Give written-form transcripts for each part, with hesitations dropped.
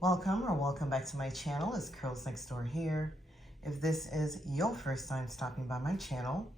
Welcome or welcome back to my channel. It's Curls Next Door here. If this is your first time stopping by my channel,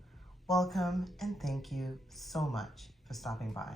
welcome and thank you so much for stopping by.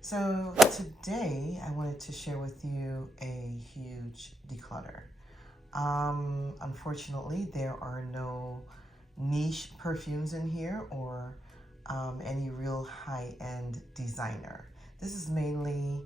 So today I wanted to share with you a huge declutter. Unfortunately, there are no niche perfumes in here or any real high-end designer. This is mainly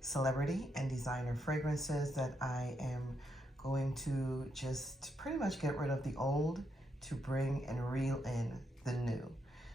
celebrity and designer fragrances that I am going to just pretty much get rid of the old to bring and reel in the new.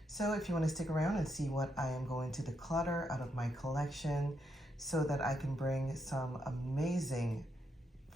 So if you want to stick around and see what I am going to declutter out of my collection so that I can bring some amazing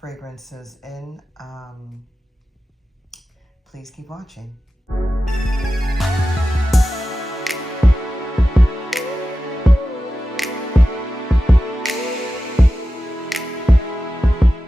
fragrances in, please keep watching.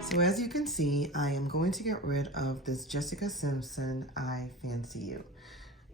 So as you can see, I am going to get rid of this Jessica Simpson I Fancy You.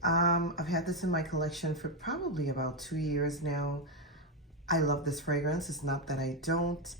I've had this in my collection for probably about 2 years now. I love this fragrance. It's not that I don't.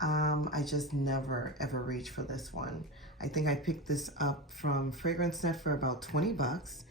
I just never ever reach for this one. I think I picked this up from Fragrance Net for about 20 bucks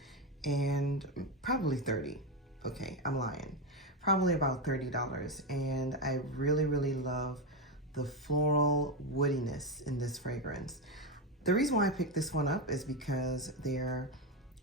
and probably 30. Okay, I'm lying. Probably about $30. And I really love the floral woodiness in this fragrance. The reason why I picked this one up is because there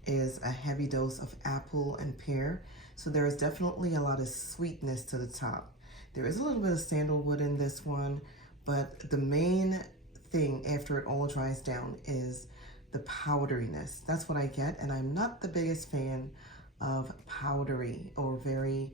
is a heavy dose of apple and pear. So there is definitely a lot of sweetness to the top. There is a little bit of sandalwood in this one, but the main thing after it all dries down is the powderiness. That's what I get, and I'm not the biggest fan of powdery or very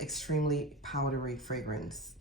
extremely powdery fragrance.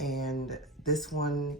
And this one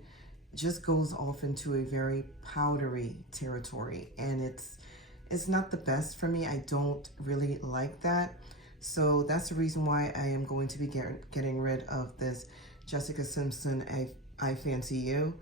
just goes off into a very powdery territory, and it's not the best for me. I don't really like that. So that's the reason why I am going to be getting rid of this Jessica Simpson I Fancy You.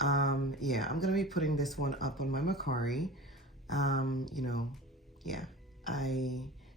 Yeah, I'm gonna be putting this one up on my Mercari. You know, yeah,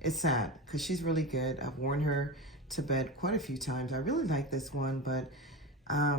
it's sad because she's really good. I've worn her to bed quite a few times. I really like this one, but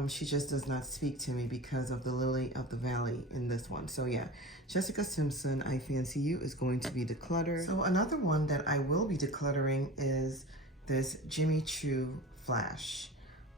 she just does not speak to me because of the Lily of the Valley in this one. So yeah, Jessica Simpson I Fancy You is going to be decluttered. So another one that I will be decluttering is this Jimmy Choo Flash.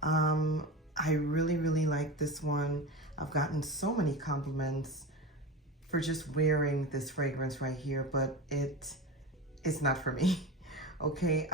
I really like this one. I've gotten so many compliments for just wearing this fragrance right here, but it's not for me. Okay,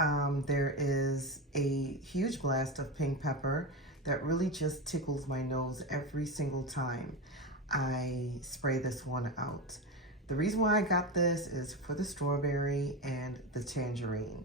there is a huge blast of pink pepper that really just tickles my nose every single time I spray this one out. The reason why I got this is for the strawberry and the tangerine.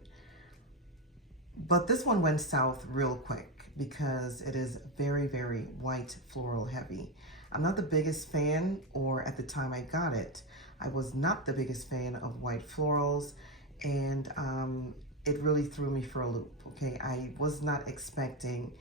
But this one went south real quick because it is very white floral heavy. I'm not the biggest fan, or at the time I got it, I was not the biggest fan of white florals, and it really threw me for a loop, okay? I was not expecting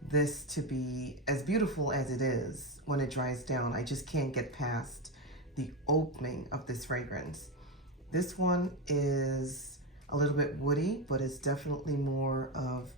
this to be as beautiful as it is when it dries down. I just can't get past the opening of this fragrance. This one is a little bit woody, but it's definitely more of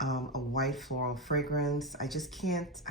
a white floral fragrance. I can't,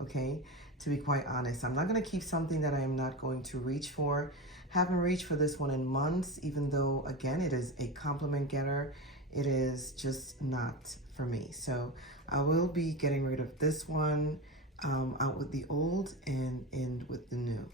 okay? To be quite honest, I'm not gonna keep something that I am not going to reach for. Haven't reached for this one in months, even though, again, it is a compliment getter. It is just not for me. So I will be getting rid of this one, out with the old and in with the new.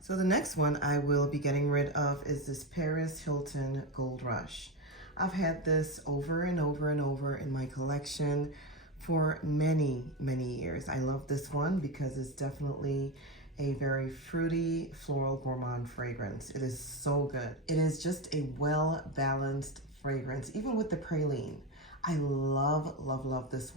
So the next one I will be getting rid of is this Paris Hilton Gold Rush. I've had this over and over in my collection for many years. I love this one because it's definitely a very fruity, floral, gourmand fragrance. It is so good. It is just a well-balanced fragrance, even with the praline. I love this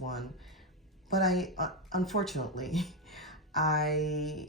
one. But unfortunately, I'm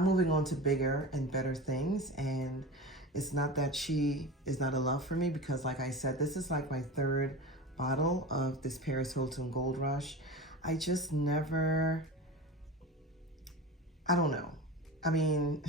moving on to bigger and better things, and it's not that she is not a love for me, because like I said, this is like my third bottle of this Paris Hilton Gold Rush. I just never, I don't know. I mean,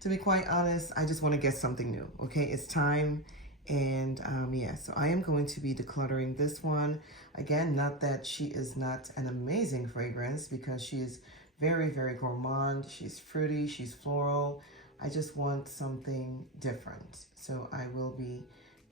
to be quite honest, I just want to get something new, okay? It's time, And yeah, so I am going to be decluttering this one. Again, not that she is not an amazing fragrance, because she is very, very gourmand. She's fruity, she's floral. I just want something different. So I will be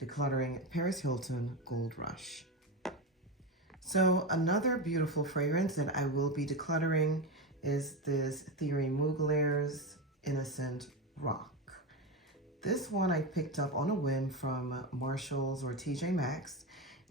decluttering Paris Hilton Gold Rush. So another beautiful fragrance that I will be decluttering is this Thierry Mugler's Innocent Rock. This one I picked up on a whim from Marshall's or TJ Maxx,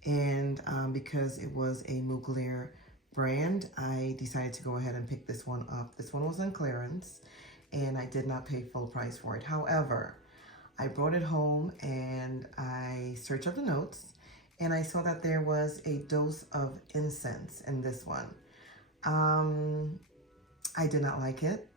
and because it was a Mugler brand, I decided to go ahead and pick this one up. This one was on clearance, and I did not pay full price for it. However, I brought it home and I searched up the notes, and I saw that there was a dose of incense in this one. I did not like it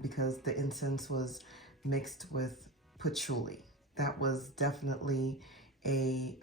because the incense was mixed with patchouli. That was definitely a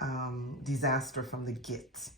disaster from the get.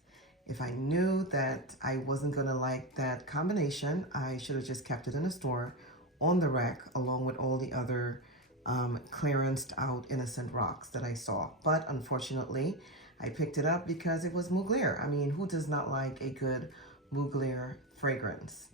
If I knew that I wasn't gonna like that combination, I should have just kept it in the store on the rack along with all the other clearanced out innocent rocks that I saw. But unfortunately, I picked it up because it was Mugler. I mean, who does not like a good Mugler fragrance?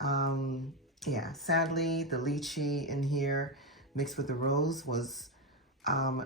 Yeah, sadly, the lychee in here mixed with the rose was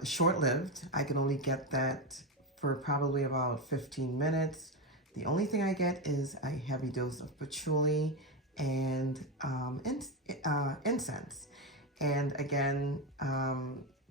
short-lived. I can only get that for probably about 15 minutes. The only thing I get is a heavy dose of patchouli and incense. And again,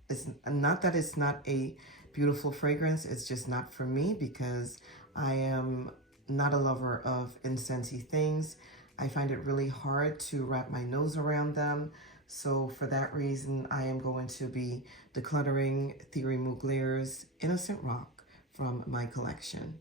it's not that it's not a beautiful fragrance, it's just not for me because I am not a lover of incensey things. I find it really hard to wrap my nose around them. So for that reason, I am going to be decluttering Thierry Mugler's Innocent Rock from my collection.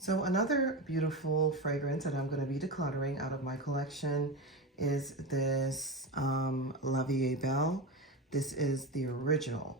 So another beautiful fragrance that I'm going to be decluttering out of my collection is this La Vie Belle. This is the original.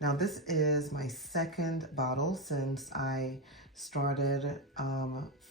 Now this is my second bottle since I started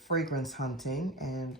fragrance hunting, and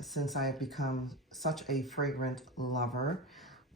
since I have become such a fragrant lover,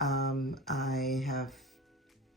I have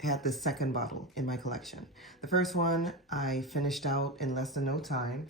had the second bottle in my collection. The first one I finished out in less than no time,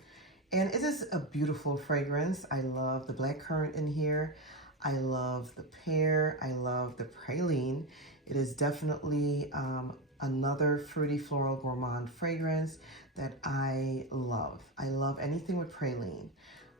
and it is a beautiful fragrance. I love the blackcurrant in here. I love the pear. I love the praline. It is definitely another fruity floral gourmand fragrance that I love. I love anything with praline.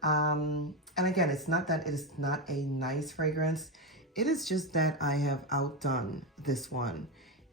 And again, it's not that it is not a nice fragrance. It is just that I have outdone this one.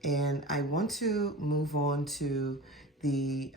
And I want to move on to the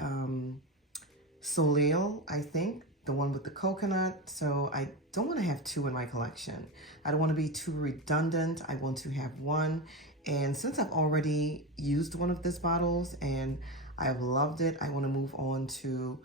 Soleil, I think, the one with the coconut. So I don't want to have two in my collection. I don't want to be too redundant. I want to have one. And since I've already used one of these bottles and I've loved it, I want to move on to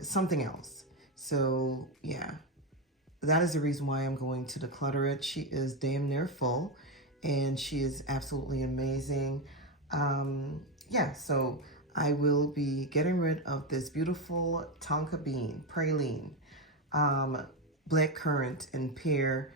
something else. So yeah, that is the reason why I'm going to declutter it. She is damn near full and she is absolutely amazing. Yeah, so I will be getting rid of this beautiful tonka bean, praline, blackcurrant and pear.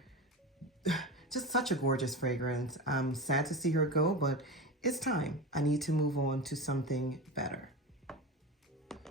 Just such a gorgeous fragrance. I'm sad to see her go, but it's time. I need to move on to something better.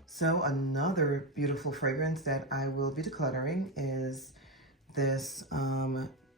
So another beautiful fragrance that I will be decluttering is this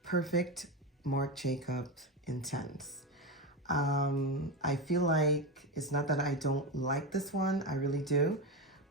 Perfect Marc Jacobs Intense. I feel like it's not that I don't like this one, I really do,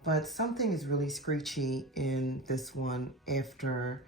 but something is really screechy in this one after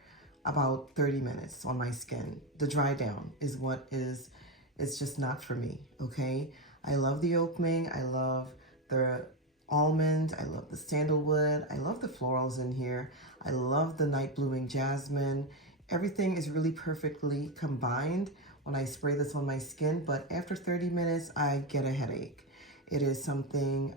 about 30 minutes on my skin. The dry down is what is, it's just not for me, okay? I love the opening, I love the almond, I love the sandalwood, I love the florals in here, I love the night blooming jasmine. Everything is really perfectly combined when I spray this on my skin, but after 30 minutes, I get a headache. It is something,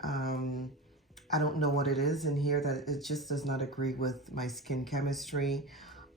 I don't know what it is in here that it just does not agree with my skin chemistry,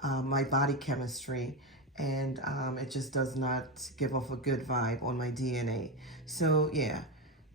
my body chemistry, and it just does not give off a good vibe on my DNA. So yeah,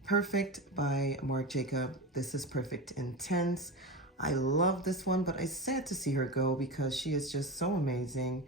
Perfect by Marc Jacobs. This is Perfect Intense. I love this one, but it's sad to see her go because she is just so amazing.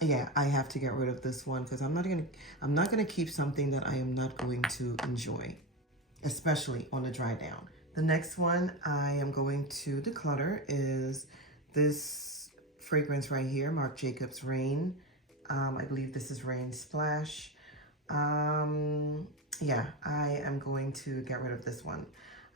Yeah, I have to get rid of this one because I'm not gonna keep something that I am not going to enjoy. especially on the dry down. The next one I am going to declutter is this fragrance right here, Marc Jacobs Rain. I believe this is Rain Splash. Yeah, I am going to get rid of this one.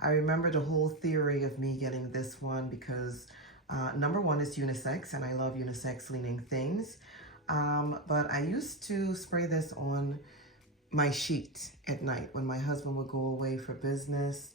I remember the whole theory of me getting this one because number one is unisex, and I love unisex leaning things. But I used to spray this on my sheet at night when my husband would go away for business.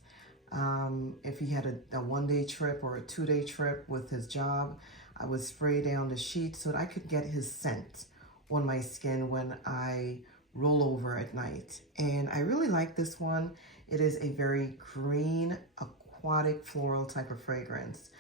If he had a one-day trip or a two-day trip with his job, I would spray down the sheet so that I could get his scent on my skin when I roll over at night. And I really like this one. It is a very green, aquatic, floral type of fragrance.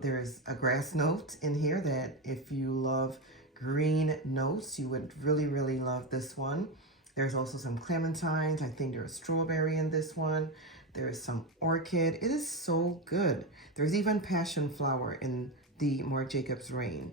There's a grass note in here that if you love green notes, you would really, really love this one. There's also some clementines. I think there's strawberry in this one. There's some orchid. It is so good. There's even passion flower in the Marc Jacobs Rain.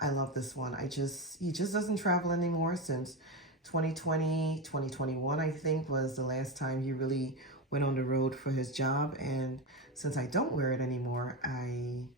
I love this one. He just doesn't travel anymore since 2020, 2021, I think, was the last time he really went on the road for his job. And since I don't wear it anymore, I'm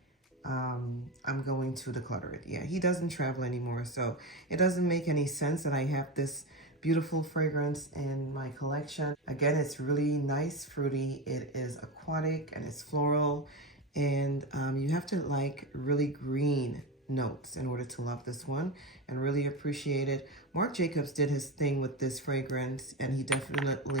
going to declutter it. Yeah, he doesn't travel anymore, so it doesn't make any sense that I have this beautiful fragrance in my collection. Again, it's really nice, fruity. It is aquatic and it's floral, and you have to like really green notes in order to love this one and really appreciate it. Marc Jacobs did his thing with this fragrance, and he definitely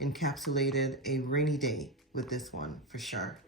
encapsulated a rainy day with this one for sure.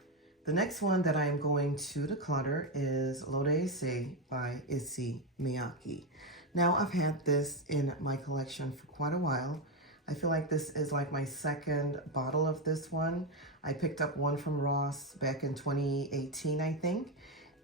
The next one that I am going to declutter is L'Eau d'Issey by Issey Miyake. Now, I've had this in my collection for quite a while. I feel like this is like my second bottle of this one. I picked up one from Ross back in 2018, I think.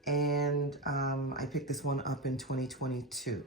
And I picked this one up in 2022.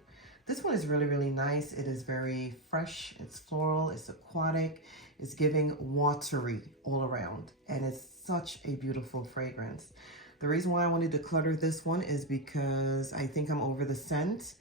This one is really, really nice. It is very fresh. It's floral. It's aquatic. It's giving watery all around. And it's such a beautiful fragrance. The reason why I wanted to declutter this one is because I think I'm over the scent.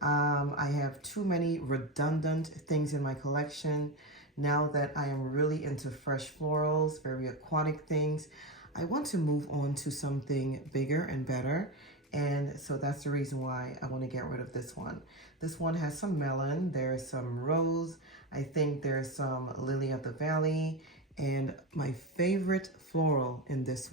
I have too many redundant things in my collection. Now that I am really into fresh florals, very aquatic things, I want to move on to something bigger and better. And so that's the reason why I want to get rid of this one. This one has some melon, there's some rose, I think there's some lily of the valley, and my favorite floral in this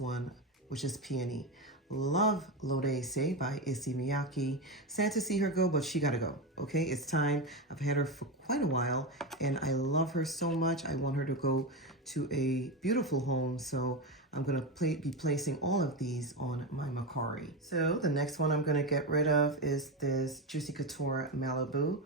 one, which is peony. Love L'Eau d'Issey by Issey Miyake. Sad to see her go, but she gotta go, okay? It's time. I've had her for quite a while, and I love her so much. I want her to go to a beautiful home, so I'm gonna be placing all of these on my Mercari. So the next one I'm gonna get rid of is this Juicy Couture Malibu,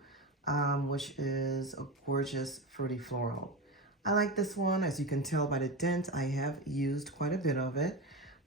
which is a gorgeous fruity floral. I like this one. As you can tell by the dent, I have used quite a bit of it,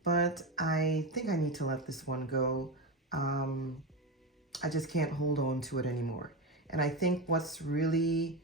but I think I need to let this one go. I just can't hold on to it anymore. And I think what's really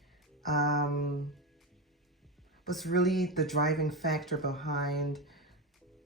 the driving factor behind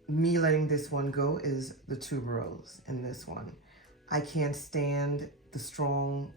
me letting this one go is the tuberose in this one. I can't stand the strong,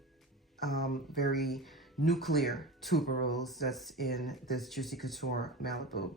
very nuclear tuberose that's in this Juicy Couture Malibu.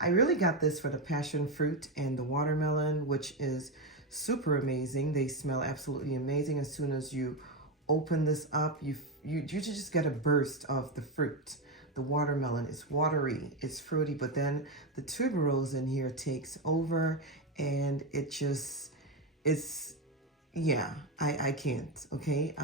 I really got this for the passion fruit and the watermelon, which is super amazing. They smell absolutely amazing. As soon as you open this up, you just get a burst of the fruit. The watermelon is watery, it's fruity, but then the tuberose in here takes over, and yeah, I can't, okay?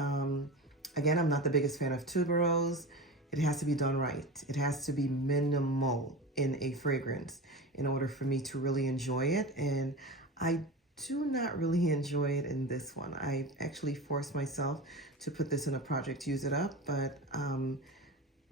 Again, I'm not the biggest fan of tuberose. It has to be done right. It has to be minimal in a fragrance in order for me to really enjoy it, and I do not really enjoy it in this one. I actually forced myself to put this in a project, use it up, but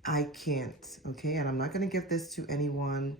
I can't, okay? And I'm not going to give this to anyone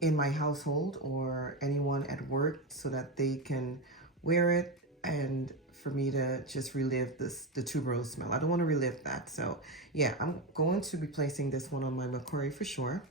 in my household or anyone at work so that they can wear it and for me to just relive the tuberose smell. I don't want to relive that. So yeah, I'm going to be placing this one on my Mercari for sure.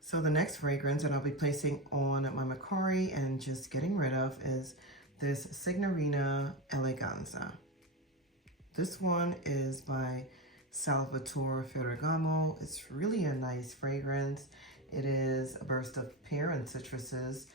So the next fragrance that I'll be placing on my Mercari and just getting rid of is this Signorina Eleganza. This one is by Salvatore Ferragamo. It's really a nice fragrance. It is a burst of pear and citruses.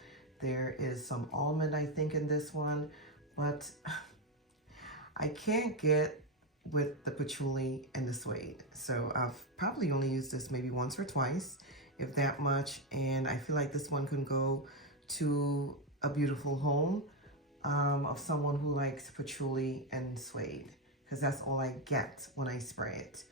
There is some almond, I think, in this one, but I can't get with the patchouli and the suede. So I've probably only used this maybe once or twice, if that much. And I feel like this one can go to a beautiful home of someone who likes patchouli and suede, because that's all I get when I spray it.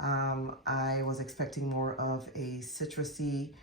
I was expecting more of a citrusy,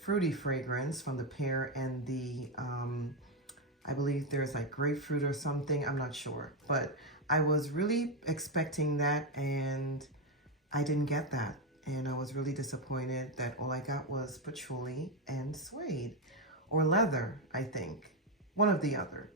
fruity fragrance from the pear and the, I believe there's like grapefruit or something, I'm not sure. But I was really expecting that, and I didn't get that. And I was really disappointed that all I got was patchouli and suede, or leather, I think. One of the other.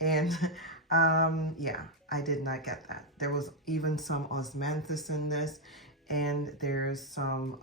And yeah, I did not get that. There was even some osmanthus in this, and there's some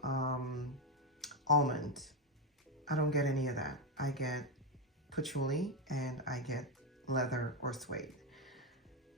almond. I don't get any of that. I get patchouli and I get leather or suede.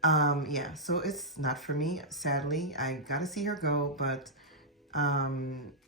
Yeah, so it's not for me, sadly. I gotta see her go, but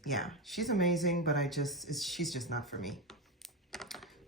yeah, she's amazing, but she's just not for me.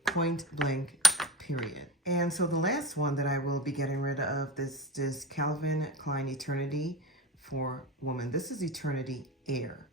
Point blank, period. And so the last one that I will be getting rid of, this Calvin Klein Eternity for Woman. This is Eternity Air.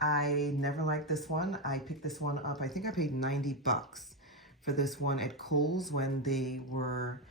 I never liked this one. I picked this one up. I think I paid 90 bucks for this one at Kohl's when they were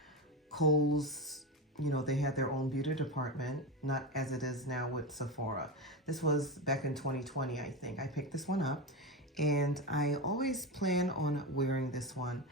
Kohl's, you know, they had their own beauty department, not as it is now with Sephora. This was back in 2020, I think. I picked this one up, and I always plan on wearing this one.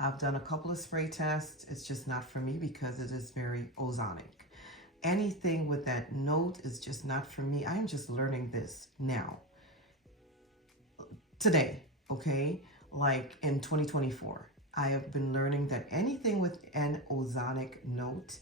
I've done a couple of spray tests. It's just not for me because it is very ozonic. Anything with that note is just not for me. I'm just learning this now. Today, okay? Like in 2024. I have been learning that anything with an ozonic note,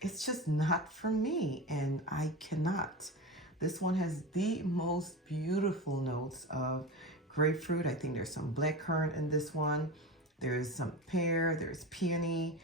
it's just not for me, and I cannot. This one has the most beautiful notes of grapefruit. I think there's some blackcurrant in this one. There's some pear, there's peony,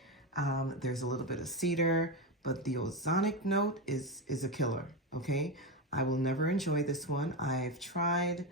there's a little bit of cedar, but the ozonic note is a killer, okay? I will never enjoy this one. I've tried.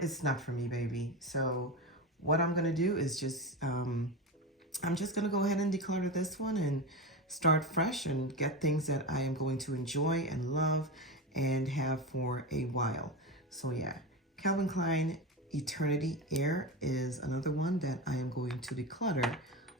It's not for me, baby. So what I'm gonna do is just, I'm just gonna go ahead and declutter this one and start fresh and get things that I am going to enjoy and love and have for a while. So yeah, Calvin Klein Eternity Air is another one that I am going to declutter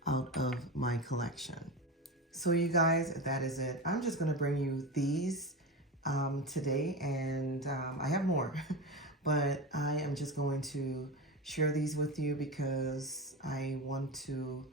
out of my collection. So you guys, that is it. I'm just gonna bring you these today, and I have more, but I am just going to share these with you because I want to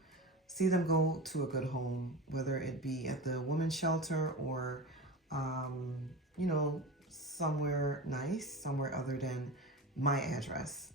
see them go to a good home, whether it be at the women's shelter or, you know, somewhere nice, somewhere other than my address.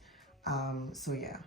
So yeah,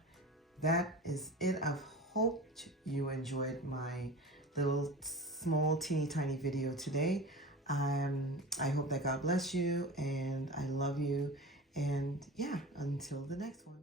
that is it. I've hoped you enjoyed my little small teeny tiny video today. I hope that God bless you, and I love you, and yeah, until the next one.